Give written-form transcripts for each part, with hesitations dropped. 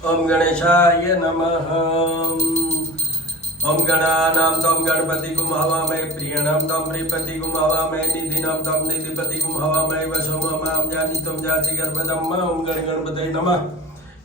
ओम गणेशाय नमः। ओम गणानां त्वं गणपतिगुं हवामहे प्रियणां त्वं प्रियपतिगुं हवामहे निधिनां त्वं निधिपतिगुं हवामहे वशो मां जानी त्वं जाति गर्भदम्। ओम गण गणपतये नमः।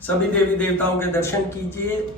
सभी देवी देवताओं के दर्शन कीजिए।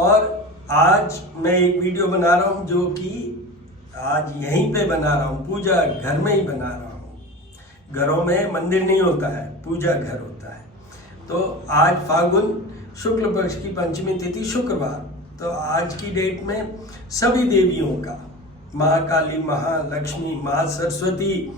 और आज मैं एक वीडियो बना रहा हूँ जो कि आज यहीं पे बना रहा हूँ, पूजा घर में ही बना रहा हूँ। घरों में मंदिर नहीं होता है, पूजा घर होता है। तो आज फाल्गुन शुक्ल पक्ष की पंचमी तिथि शुक्रवार, तो आज की डेट में सभी देवियों का, महाकाली, महालक्ष्मी, महासरस्वती,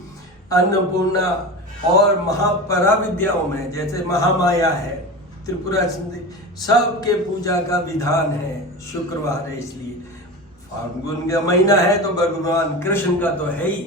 अन्नपूर्णा और महापराविद्याओं में जैसे महामाया है, त्रिपुरा सुंदरी, सबके पूजा का विधान है। शुक्रवार है इसलिए फाल्गुन का महीना है तो भगवान कृष्ण का तो है ही,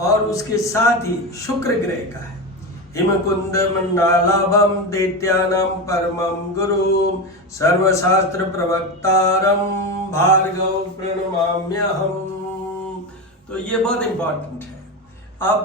और उसके साथ ही शुक्र ग्रह का है। हिमकुंद मंडलाभम दैत्यानां परमं गुरुं सर्वशास्त्र प्रवक्तारं भार्गव प्रणमाम्यहम्। तो ये बहुत इम्पोर्टेंट है। अब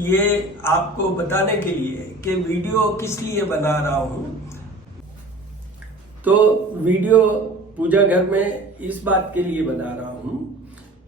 ये आपको बताने के लिए कि वीडियो किस लिए बना रहा हूँ, तो वीडियो पूजा घर में इस बात के लिए बना रहा हूँ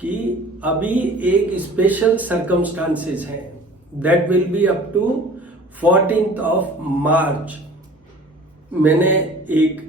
कि अभी एक स्पेशल सर्कमस्टांसेस हैं that will be up to 14th of March. मैंने एक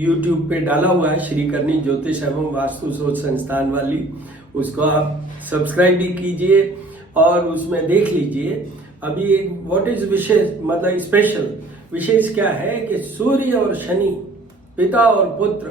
YouTube पे डाला हुआ है, श्री करनी ज्योतिष एवं वास्तु शोध संस्थान वाली, उसको आप सब्सक्राइब भी कीजिए और उसमें देख लीजिए। अभी एक व्हाट इज विशेष, मतलब स्पेशल विशेष क्या है कि सूर्य और शनि, पिता और पुत्र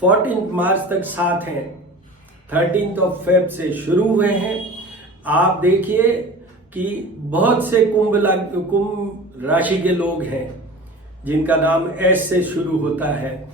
14 मार्च तक साथ हैं। 13 फेब से शुरू हुए हैं। आप देखिए कि बहुत से कुंभ राशि के लोग हैं जिनका नाम एस से शुरू होता है।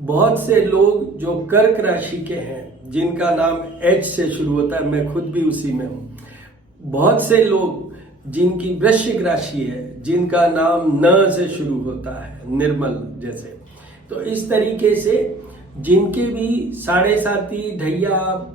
बहुत से लोग जो कर्क राशि के हैं जिनका नाम एच से शुरू होता है, मैं खुद भी उसी में हूँ। बहुत से लोग जिनकी वृश्चिक राशि है जिनका नाम न से शुरू होता है, निर्मल जैसे। तो इस तरीके से जिनके भी साढ़े साती ढैया,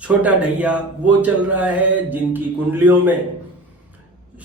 छोटा ढैया वो चल रहा है, जिनकी कुंडलियों में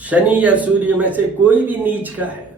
शनि या सूर्य में से कोई भी नीच का है,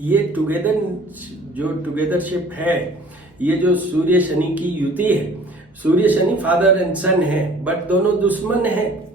ये टुगेदरशिप है, ये जो सूर्य शनि की युति है, सूर्य शनि फादर एंड सन है, बट दोनों दुश्मन हैं।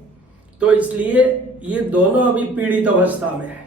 तो इसलिए ये दोनों अभी पीड़ित अवस्था में है।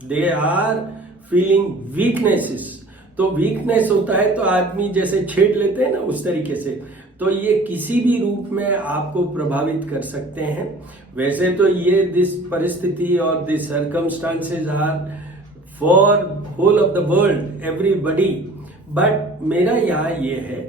They are feeling weaknesses. तो वीकनेस होता है तो आदमी जैसे छेड़ लेते हैं ना, उस तरीके से। तो ये किसी भी रूप में आपको प्रभावित कर सकते हैं। वैसे तो ये दिस परिस्थिति और this circumstances are for whole of the world, everybody. But मेरा यहाँ ये है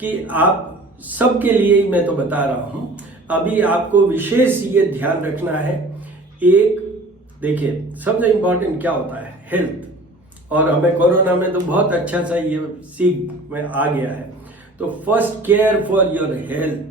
कि आप सबके लिए ही मैं तो बता रहा हूँ। अभी आपको विशेष ये ध्यान रखना है। एक देखिए, सबसे इंपॉर्टेंट क्या होता है, हेल्थ। और हमें कोरोना में तो बहुत अच्छा सा ये सीख में आ गया है। तो first care for your health,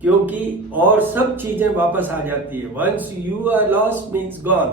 क्योंकि और सब चीजें वापस आ जाती है। Once you are lost means gone.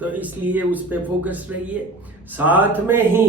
तो इसलिए उस पर फोकस रहिए। साथ में ही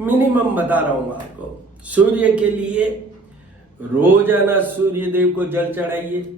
मिनिमम बता रहा हूं आपको, सूर्य के लिए रोजाना सूर्य देव को जल चढ़ाइए।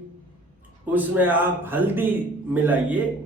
उसमें आप हल्दी मिलाइए।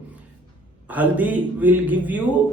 हल्दी will give you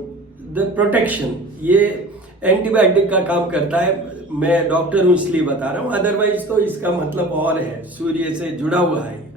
the protection. ये एंटीबायोटिक का काम करता है। मैं डॉक्टर हूं इसलिए बता रहा हूं, अदरवाइज तो इसका मतलब और है, सूर्य से जुड़ा हुआ है।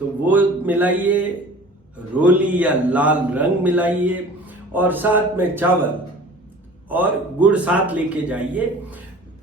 तो वो मिलाइए, रोली या लाल रंग मिलाइए, और साथ में चावल और गुड़ साथ लेके जाइए।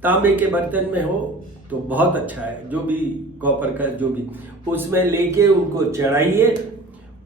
तांबे के बर्तन में हो तो बहुत अच्छा है, जो भी कॉपर का जो भी, उसमें लेके उनको चढ़ाइए।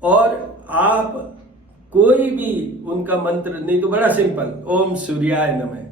और आप कोई भी उनका मंत्र, नहीं तो बड़ा सिंपल, ओम सूर्याय नमः।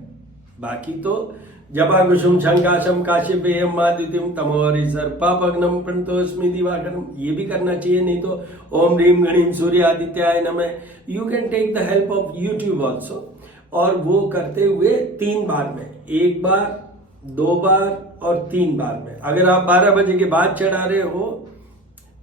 बाकी तो जपा कुसुम शंकाशम काश्यपेयम मादित्यम तमोरि सर्पापग्नम प्रणतोस्मि दिवाकरम, ये भी करना चाहिए। नहीं तो ओम ह्रीम गणीम सूर्य आदित्याय नमः। You can take the help of YouTube also. और वो करते हुए 3 बार में, 1 बार, 2 बार और 3 बार में। अगर आप 12 बजे के बाद चढ़ा रहे हो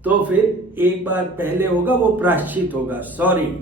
तो फिर 1 बार पहले होगा, वो प्रायश्चित होगा, सॉरी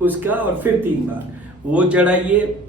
उसका, और फिर 3 बार वो चढ़ाइए।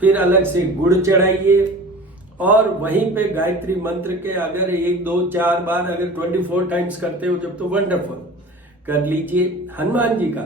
फिर अलग से गुड़ चढ़ाइए। और वहीं पे गायत्री मंत्र के अगर 1, 2, 4 बार अगर 24 टाइम्स करते हो जब, तो वंडरफुल कर लीजिए। हनुमान जी का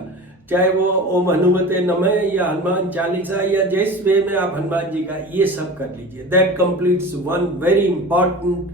चाहे वो ओम हनुमते नमः या हनुमान चालीसा या जिस वे में आप हनुमान जी का ये सब कर लीजिए। That completes one very important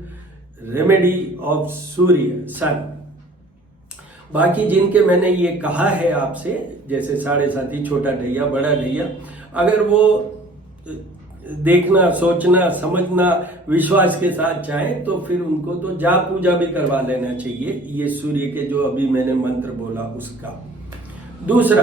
remedy of Surya sun. बाकी जिनके मैंने ये कहा है आपसे, जैसे साढ़े साथी, छोटा ढैया, बड़ा ढैया, अगर वो देखना, सोचना, समझना, विश्वास के साथ चाहें तो फिर उनको तो जाप पूजा भी करवा लेना चाहिए, ये सूर्य के जो अभी मैंने मंत्र बोला उसका। दूसरा,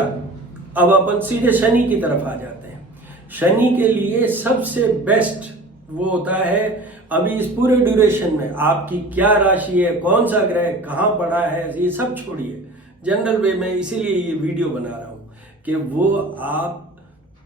अब अपन सीधे शनि की तरफ आ जाते हैं। शनि के लिए सबसे बेस्ट वो होता है, अभी इस पूरे ड्यूरेशन में आपकी क्या राशि है, कौन सा ग्रह कहाँ पड़ा है, ये सब छोड़िए, जनरल वे में इसीलिए ये वीडियो बना रहा हूं कि वो आप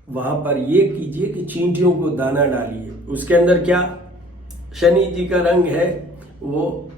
वहां पर ये कीजिए कि चींटियों को दाना डालिए। उसके अंदर क्या, शनि जी का रंग है वो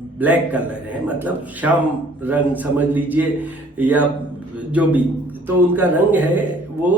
ब्लैक कलर है, मतलब शाम रंग समझ लीजिए, या जो भी, तो उनका रंग है वो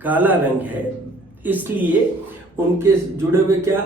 काला रंग है। इसलिए उनके जुड़े हुए क्या,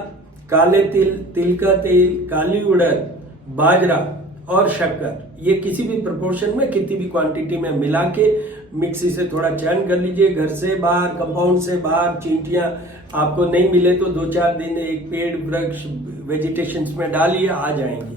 काले तिल, तिल का तेल, काली उड़द, बाजरा और शक्कर, ये किसी भी प्रोपोर्शन में, कितनी भी क्वांटिटी में मिला के मिक्सी से थोड़ा चयन कर लीजिए। घर से बाहर, कंपाउंड से बाहर चींटियां आपको नहीं मिले तो 2-4 दिन एक पेड़, वृक्ष, वेजिटेशंस में डालिए, आ जाएंगी,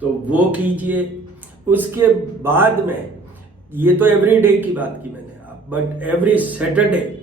तो वो कीजिए। उसके बाद में, ये तो एवरीडे की बात की मैंने, आप बट एवरी सैटरडे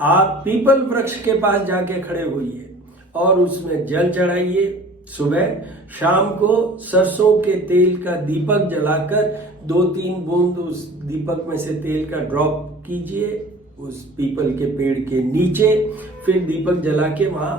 आप पीपल वृक्ष के पास जाके खड़े होइए और उसमें जल चढ़ाइए। सुबह, शाम को सरसों के तेल का दीपक जलाकर 2-3 बूंद उस दीपक में से तेल का ड्रॉप कीजिए उस पीपल के पेड़ के नीचे, फिर दीपक जला के वहां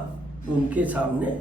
उनके सामने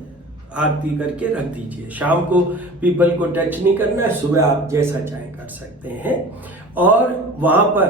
आरती करके रख दीजिए। शाम को पीपल को टच नहीं करना है, सुबह आप जैसा चाहे कर सकते हैं। और वहां पर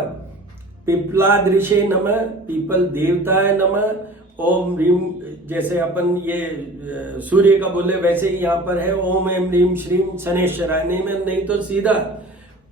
पिपलादृशे नमः, पीपल देवताय नमः, ओम ह्रीम, जैसे अपन ये सूर्य का बोले वैसे ही यहाँ पर है, ओम एम ह्रीम श्रीम शनेश्वराय, नहीं तो सीधा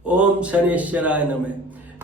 ओम शनेश्वराय नमः।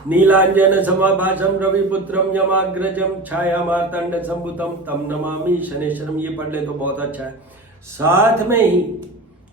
नीलांजन समाभासम रविपुत्रम यमाग्रजम छाया मार्तंड संभुतम तम नमामि शनेश्वरम, ये पढ़ ले तो बहुत अच्छा है। साथ में ही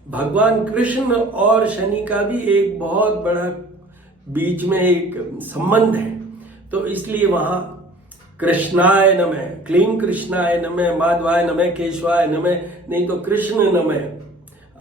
भगवान कृष्ण और शनि का भी एक बहुत बड़ा बीच में एक संबंध है, तो इसलिए वहां कृष्णाय नमः, क्लीं कृष्णाय नमः, माधवाय नमः, केशवाय नमः, नहीं तो कृष्ण नमः,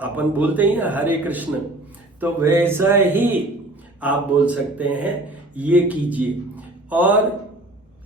अपन बोलते ही ना हरे कृष्ण, तो वैसा ही आप बोल सकते हैं, ये कीजिए। और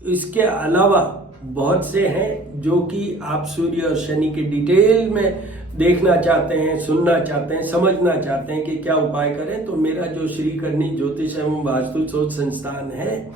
इसके अलावा बहुत से हैं जो कि आप सूर्य और शनि के डिटेल में देखना चाहते हैं, सुनना चाहते हैं, समझना चाहते हैं कि क्या उपाय करें, तो मेरा जो श्री करनी ज्योतिष एवं वास्तु शोध संस्थान है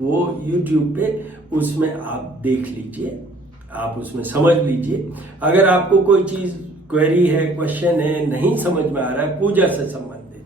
वो YouTube पे, उसमें आप देख लीजिए, आप उसमें समझ लीजिए। अगर आपको कोई चीज क्वेरी है, क्वेश्चन है, नहीं समझ में आ रहा है पूजा से संबंधित,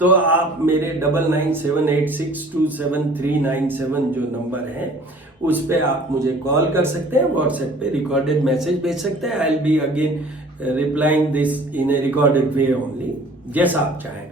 तो आप मेरे 9978627397 जो नंबर है उस पे आप मुझे कॉल कर सकते हैं, व्हाट्सएप पे रिकॉर्डेड मैसेज भेज सकते हैं। I will be again replying this in A recorded way only, जैसा आप चाहें।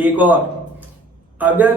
एक और, अगर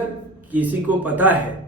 किसी को पता है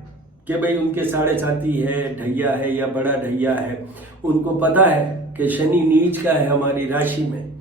कि भाई उनके साढ़े साथी है, ढैया है या बड़ा ढैया है, उनको पता है कि शनि नीच का है हमारी राशि में,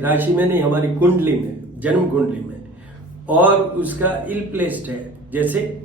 राशि में नहीं, हमारी कुंडली में, जन्म कुंडली में, और उसका इल प्लेस्ड है, जैसे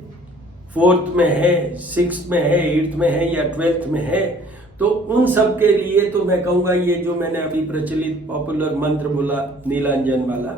4th में है, 6th में है, 8th में है या 12th में है, तो उन सब के लिए तो मैं कहूंगा ये जो मैंने अभी प्रचलित पॉपुलर मंत्र बोला नीलांजन वाला,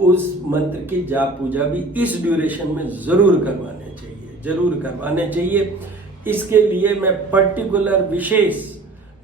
उस मंत्र की जाप पूजा भी इस ड्यूरेशन में जरूर करवाने चाहिए। इसके लिए मैं पर्टिकुलर विशेष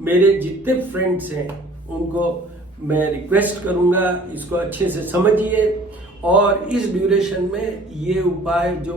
मेरे जितने फ्रेंड्स हैं उनको मैं रिक्वेस्ट करूंगा, इसको अच्छे से समझिए और इस ड्यूरेशन में ये उपाय जो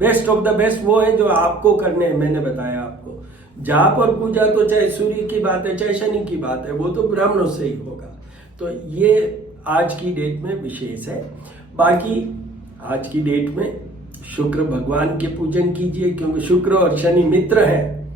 बेस्ट ऑफ द बेस्ट वो है जो आपको करने हैं। मैंने बताया आपको, जाप और पूजा तो चाहे सूर्य की बात है चाहे शनि की बात है, वो तो ब्राह्मणों से ही होगा, तो ये आज की डेट में विशेष है। बाकी आज की डेट में शुक्र भगवान के पूजन कीजिए, क्योंकि शुक्र और शनि मित्र हैं,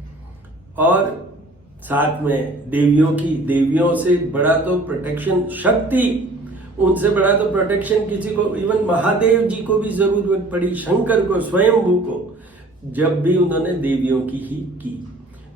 और साथ में देवियों से बड़ा तो प्रोटेक्शन, शक्ति उनसे बड़ा तो प्रोटेक्शन किसी को, इवन महादेव जी को भी जरूरत पड़ी, शंकर को, स्वयंभू को, जब भी उन्होंने देवियों की ही की।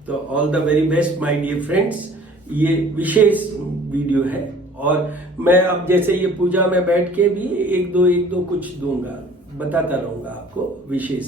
तो all the very best my dear friends, ये विशेष वीडियो है। और मैं अब जैसे ये पूजा में बैठ के भी एक दो कुछ दूंगा, बताता रहूंगा आपको विशेष।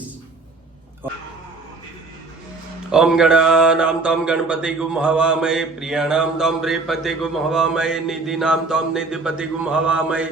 ओम गणानां त्वं गणपतिगुं हवामहे, प्रियाणां त्वं प्रियपतिगुं हवामहे, निधीनां त्वं निधिपतिगुं हवामहे,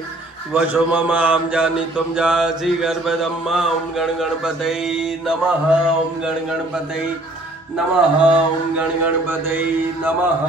वशो ममां जानीतुं जासि गर्भदम्मा। ओम गण गणपतये नमः। ओम गण गणपतये नमः। ओम गण गणपतये नमः।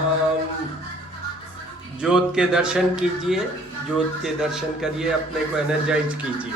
ज्योत के दर्शन कीजिए, ज्योत के दर्शन करिए, अपने को एनर्जाइज कीजिए।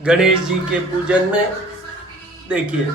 गणेश जी के पूजन में देखिए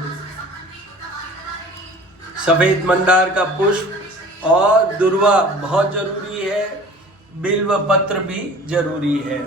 सफेद मंदार का पुष्प और दुर्वा बहुत जरूरी है, बिल्व पत्र भी जरूरी है।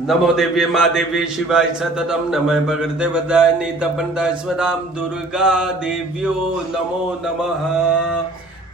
नमो देव्ये माँ देव्ये शिवाय सततम, नमः भगवते वदायिनी तपनदाय स्वदाम दुर्गा देव्यो नमो नमः।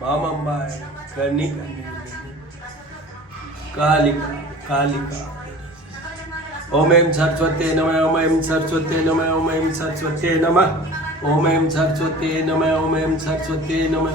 मामम्बाय करनी कालिका कालिका। ओम ऐं सरस्वती नमः। ओम ऐं सरस्वती नमः। ओम ऐं सरस्वती नमः। ओम ऐं सरस्वती नमः। ओम ऐं सरस्वती नमः।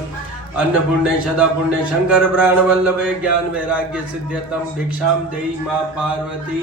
अन्नपूर्णे सदापूर्णे शंकर प्राण वल्लभे ज्ञान वैराग्य सिद्ध्यर्थम भिक्षां देहि मां पार्वती।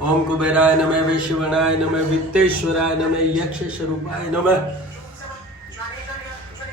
ओम कुबेराय नमः। विश्वनाय नमः। वित्तेश्वराय नमः। यक्ष स्वरूपाय नमः।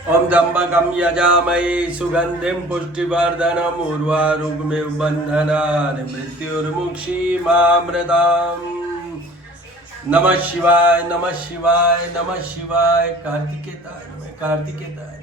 ओम त्र्यंबकं यजामहे सुगंधिं पुष्टिवर्धनम् उर्वारुकमिव बन्धनान् मृत्युर्मुक्षीमामृताम्। नमः शिवाय नमः शिवाय नमः शिवाय। कार्तिकेताय नमः कार्तिकेताय।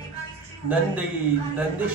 नंदी नंदिश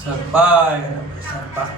सर्पाय नमः सर्पाय।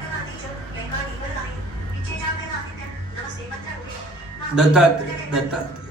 दत्तात्रेय दत्तात्रेय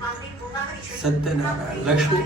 सत्यनारायण लक्ष्मी।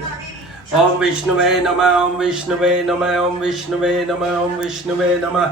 ओम विष्णुवे नमः। ओम विष्णुवे नमः। ओम विष्णुवे नमः। ओम विष्णुवे नमः।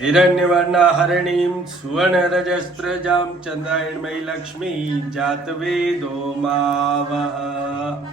हिरण्यवर्णा हरिणीं सुवर्णरजस्रजां चन्द्रायणमयी लक्ष्मी जातवेदो मावः।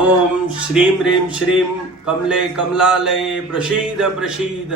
ओम श्रीं ह्रीं श्रीं कमले कमलालये प्रसीद प्रसीद।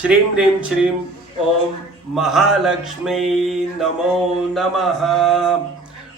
श्रीं ह्रीं श्रीं ओम महालक्ष्मी नमो नमः।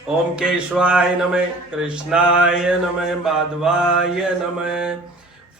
ओम केशवाय नमः। कृष्णाय नमः। माधवाय नमः।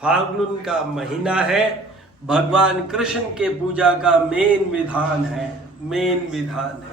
फाल्गुन का महीना है, भगवान कृष्ण के पूजा का मेन विधान है, मेन विधान है।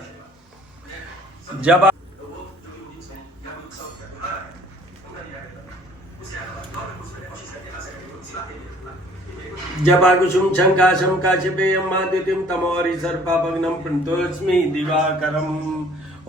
जबाकुसुम शंकाशम काश्यपेयम मादितिम तमोरि सर्पाभग्नं प्रणतोस्मि दिवाकरम।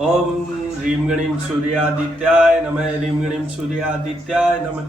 ओम ह्रीं गणीं सूर्यादित्याय नमः। ह्रीं गणीं सूर्यादित्याय नमः।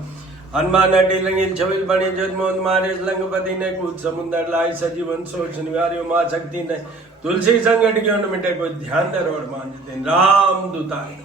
हनुमान लंगिल छविल बने जन्मोद मारे लंगपति ने कूद समुद्र लाई सजीवन सोच निवार्यो माँ शक्ति ने तुलसी संगठ क्यों न मिटे कोई ध्यान दर और मान देते। राम दूताय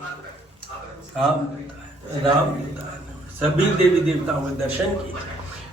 राम दूताय राम दूताय। सभी देवी देवताओं के दर्शन किए।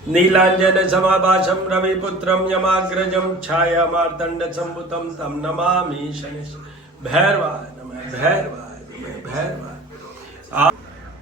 नीलांजन समाभाषम रविपुत्रम यमाग्रजम छाया मार्तंड संभुतम तम नमामि शनेश। भैरवाय नमः भैरवाय नमः भैरवाय।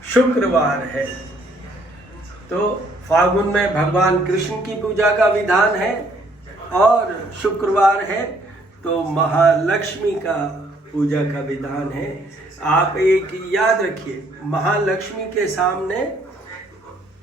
शुक्रवार है तो फागुन में भगवान कृष्ण की पूजा का विधान है, और शुक्रवार है तो महालक्ष्मी का पूजा का विधान है। आप एक याद रखिए, महालक्ष्मी के सामने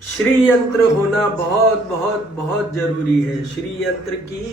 श्री यंत्र होना बहुत बहुत बहुत जरूरी है। श्री यंत्र की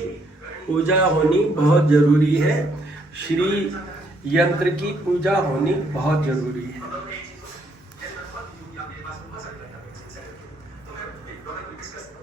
पूजा होनी बहुत जरूरी है। श्री यंत्र की पूजा होनी बहुत जरूरी है।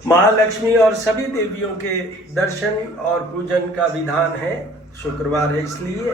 महालक्ष्मी और सभी देवियों के दर्शन और पूजन का विधान है, शुक्रवार है इसलिए।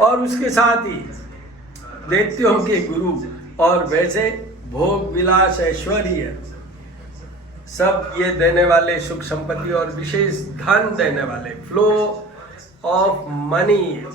और उसके साथ ही दैत्यों के गुरु और वैसे भोग विलास ऐश्वर्य सब ये देने वाले, सुख संपत्ति और विशेष धन देने वाले, flow of money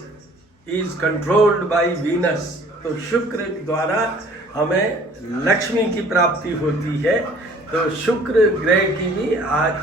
is controlled by Venus. तो शुक्र द्वारा हमें लक्ष्मी की प्राप्ति होती है। तो शुक्र ग्रह की भी आज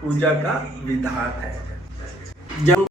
पूजा का विधान है।